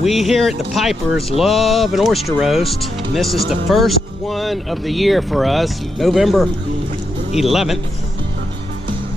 We here at the Pipers love an oyster roast, and this is the first one of the year for us, November 11th,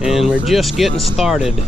and we're just getting started.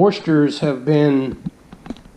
Oysters have been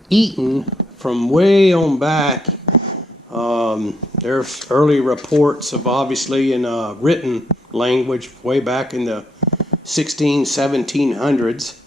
eaten from way on back. There's early reports of, obviously, in written language way back in the 1700s.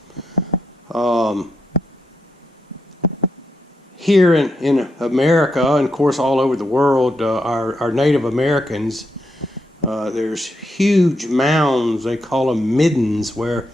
Here in America, and of course all over the world, our Native Americans, there's huge mounds, they call them middens, where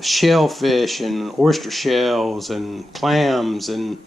shellfish and oyster shells and clams and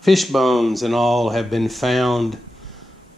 fish bones and all have been found,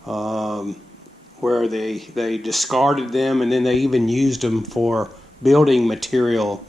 where they discarded them, and then they even used them for building material,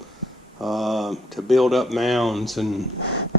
to build up mounds and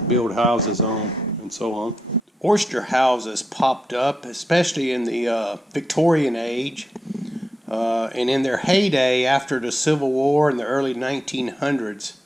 build houses on and so on. Oyster houses popped up, especially in the Victorian age. And in their heyday after the Civil War in the early 1900s,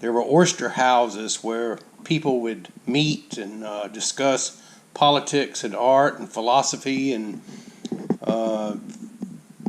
there were oyster houses where people would meet and discuss politics and art and philosophy, and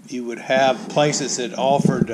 you would have places that offered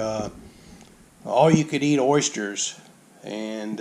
all-you-could-eat oysters, and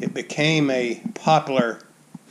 it became a popular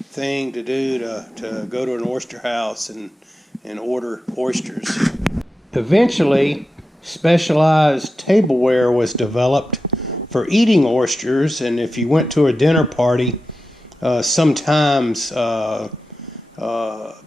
thing to do to go to an oyster house and order oysters. Eventually, specialized tableware was developed for eating oysters, and if you went to a dinner party, sometimes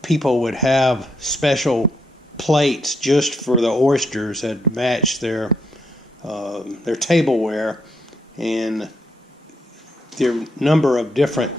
people would have special plates just for the oysters that matched their tableware, and their number of different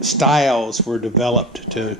styles were developed to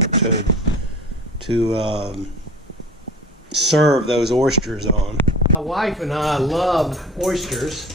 serve those oysters on. My wife and I love oysters,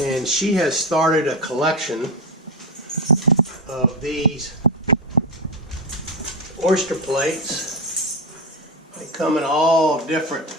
and she has started a collection of these oyster plates. They come in all different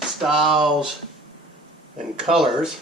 styles and colors.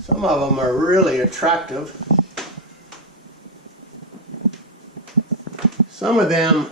Some of them are really attractive. Some of them,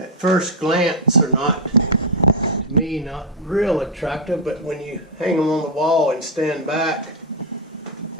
at first glance, are not, to me, not real attractive, but when you hang them on the wall and stand back,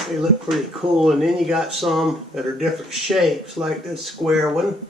they look pretty cool. And then you got some that are different shapes, like this square one.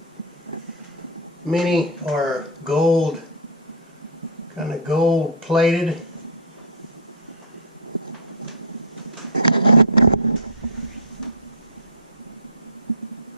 Many are gold, kind of gold plated.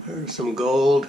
There's some gold.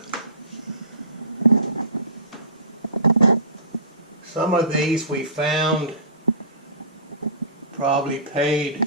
Some of these we found probably paid,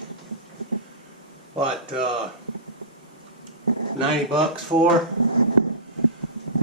what, 90 bucks for.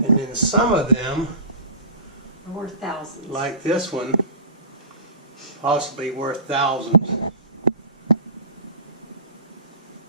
And then some of them are worth thousands. Like this one, possibly worth thousands.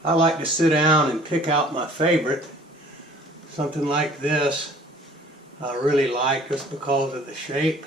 I like to sit down and pick out my favorite. Something like this I really like just because of the shape.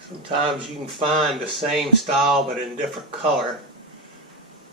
Sometimes you can find the same style but in different color.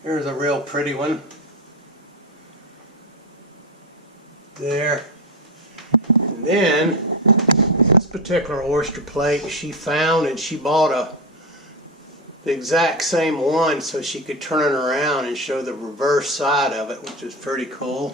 Here's a real pretty one. There. And then this particular oyster plate she found, and she bought the exact same one so she could turn it around and show the reverse side of it, which is pretty cool.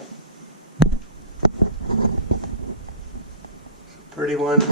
It's a pretty one.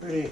Pretty.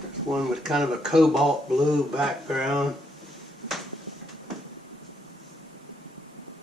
There's one with kind of a cobalt blue background.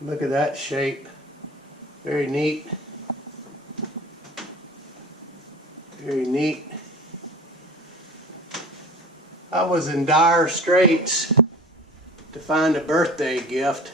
Look at that shape. Very neat. Very neat. I was in dire straits to find a birthday gift,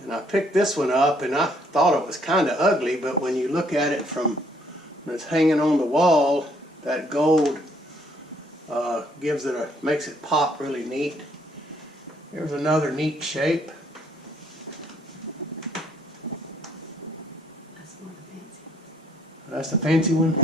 and I picked this one up, and I thought it was kind of ugly, but when you look at it from when it's hanging on the wall, that gold makes it pop really neat. Here's another neat shape. That's one of the fancy ones. That's the fancy one.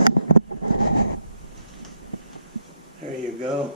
There you go.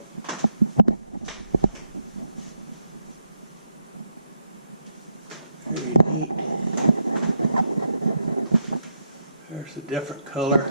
Very neat. There's a different color.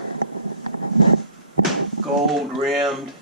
Gold rimmed.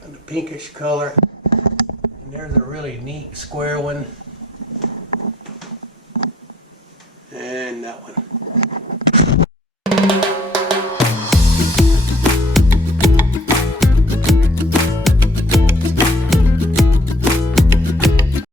Kind of pinkish color. And there's a really neat square one. And that one.